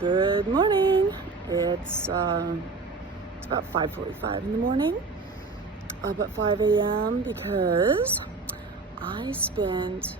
Good morning. It's about 5:45 in the morning, up at 5 a.m. because I spent,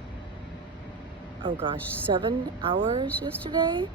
7 hours yesterday,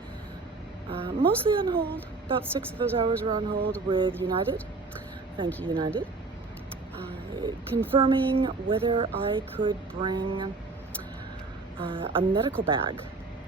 mostly on hold. About 6 of those hours were on hold with United. Thank you, United. Confirming whether I could bring a medical bag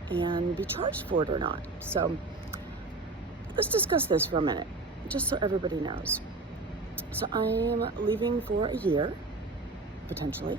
and be charged for it or not. So let's discuss this for a minute, just so everybody knows. So I am leaving for a year, potentially,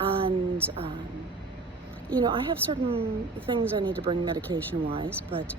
and I have certain things I need to bring medication-wise, but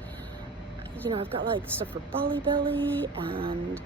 I've got like stuff for Bali belly and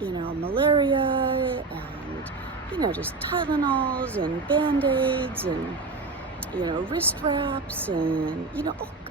malaria and just Tylenols and Band-Aids and wrist wraps and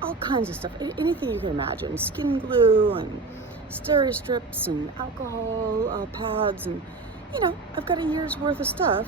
all kinds of stuff, anything you can imagine, skin glue and steri strips and alcohol pads, and I've got a year's worth of stuff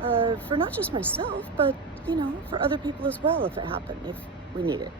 for not just myself, but for other people as well, if we need it.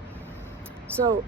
So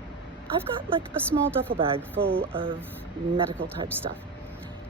I've got like a small duffel bag full of medical type stuff,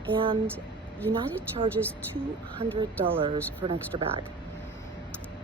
and United charges $200 for an extra bag.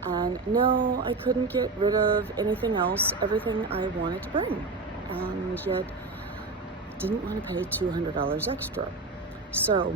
And no, I couldn't get rid of anything else, everything I wanted to bring, and yet didn't want to pay $200 extra. So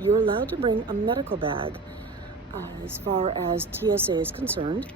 you're allowed to bring a medical bag as far as TSA is concerned,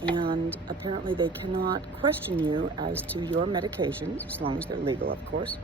and apparently they cannot question you as to your medications, as long as they're legal, of course.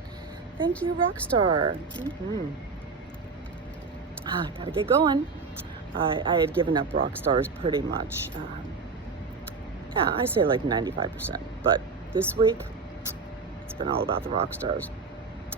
Thank you, Rockstar. Gotta get going. I had given up Rockstars pretty much. I say like 95%, but this week it's been all about the Rockstars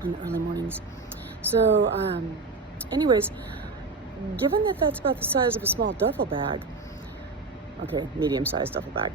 in the early mornings. So anyways, given that that's about the size of a small duffel bag, okay, medium-sized duffel bag,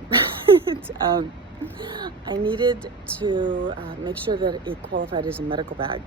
I needed to make sure that it qualified as a medical bag,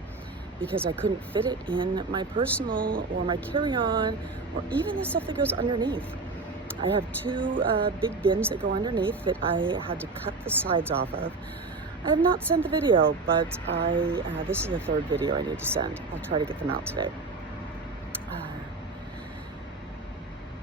because I couldn't fit it in my personal or my carry-on or even the stuff that goes underneath. I have two big bins that go underneath that I had to cut the sides off of. I have not sent the video, but this is the third video I need to send. I'll try to get them out today.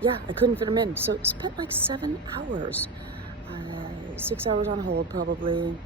I couldn't fit them in. So spent like 7 hours. 6 hours on hold probably,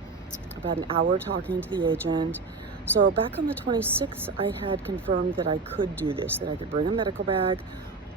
about an hour talking to the agent. So back on the 26th, I had confirmed that I could do this, that I could bring a medical bag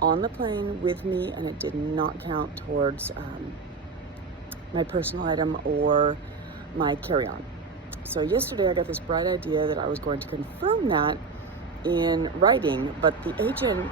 on the plane with me, and it did not count towards my personal item or my carry-on. So yesterday I got this bright idea that I was going to confirm that in writing, but the agent,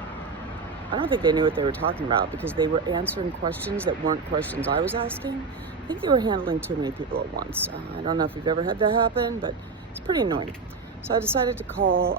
I don't think they knew what they were talking about, because they were answering questions that weren't questions I was asking. I think they were handling too many people at once. I don't know if you've ever had that happen, but it's pretty annoying. So I decided to call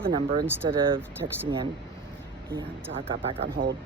the number instead of texting in, and I got back on hold.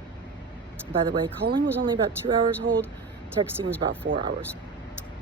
By the way, calling was only about 2 hours hold, texting was about 4 hours.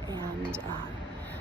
And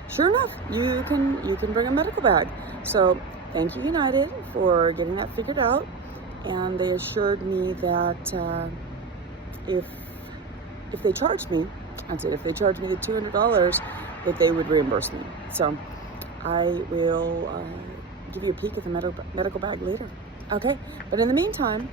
sure enough, you can bring a medical bag. So thank you, United, for getting that figured out. And they assured me that if they charged me, if they charged me the $200, that they would reimburse me. So I will give you a peek at the medical bag later. Okay, but in the meantime,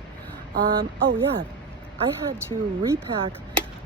I had to repack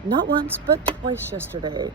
not once but twice yesterday,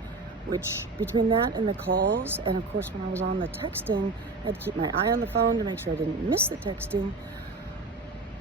which between that and the calls, and of course when I was on the texting, I had to keep my eye on the phone to make sure I didn't miss the texting.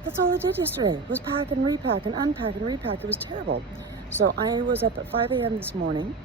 That's all I did yesterday, was pack and repack and unpack and repack. It was terrible. So I was up at 5 a.m. this morning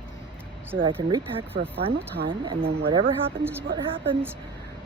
so that I can repack for a final time, and then whatever happens is what happens.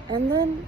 And then,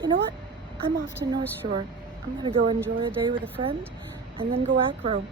you know what? I'm off to North Shore. I'm gonna go enjoy a day with a friend, and then go acro,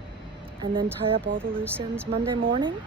and then tie up all the loose ends Monday morning,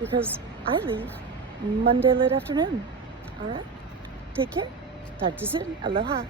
because I leave Monday late afternoon. All right? Take care. Talk to you soon. Aloha.